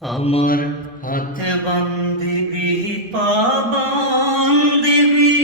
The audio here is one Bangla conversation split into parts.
আমার হাতে বান্ধিবি, পা বান্ধিবি,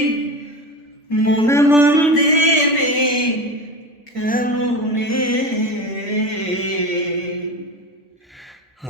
মনে বান্ধিবি কেমনে?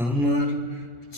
আমার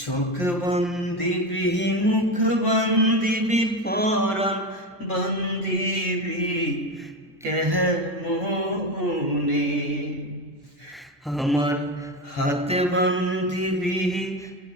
চোখ বান্ধিবি, মুখ বান্ধিবি, পরাণ বান্ধিবি কেমনে? আমার হাতে বান্ধিবি,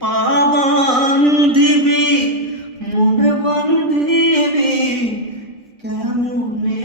পা বান্ধিবি, মনে বান্ধিবি কেমনে?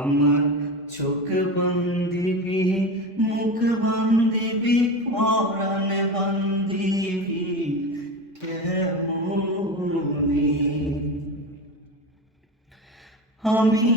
আমার চোখ বান্ধিবি, মুখ বান্ধিবি, পরাণ বান্ধিবি কেমনে? আমি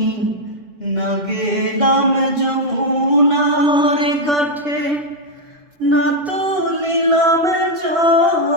না গেলাম যমুনার কাঠে, না তুলিলাম জল,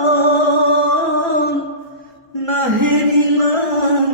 না হেরিলাম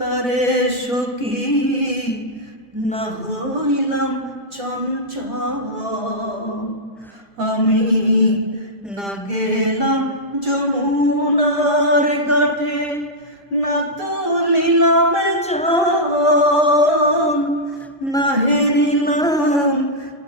তারে সখী, না হইলাম চঞ্চল। আমি না গেলাম যমুনার ঘাটে, না তুলিলাম জল, না হেরিলাম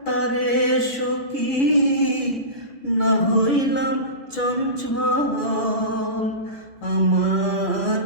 তারে সখী, না হইলাম চঞ্চল। আমার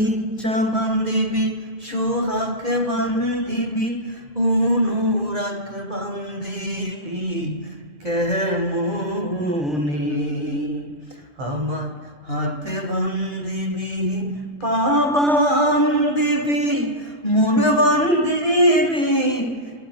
ইচ্ছা বান্ধিবি, সোহাগ বান্ধিবি, অনুরাগ বান্ধিবি কেমনে? আমার হাতে বান্ধিবি, পা বান্ধিবি, মন বান্ধিবি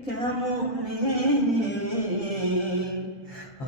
কেমনে?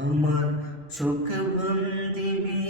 আমার চোখ বান্ধিবি,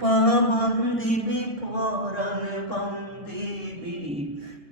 পা বান্ধিবি, পরাণ বান্ধিবি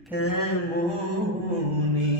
কেমনে?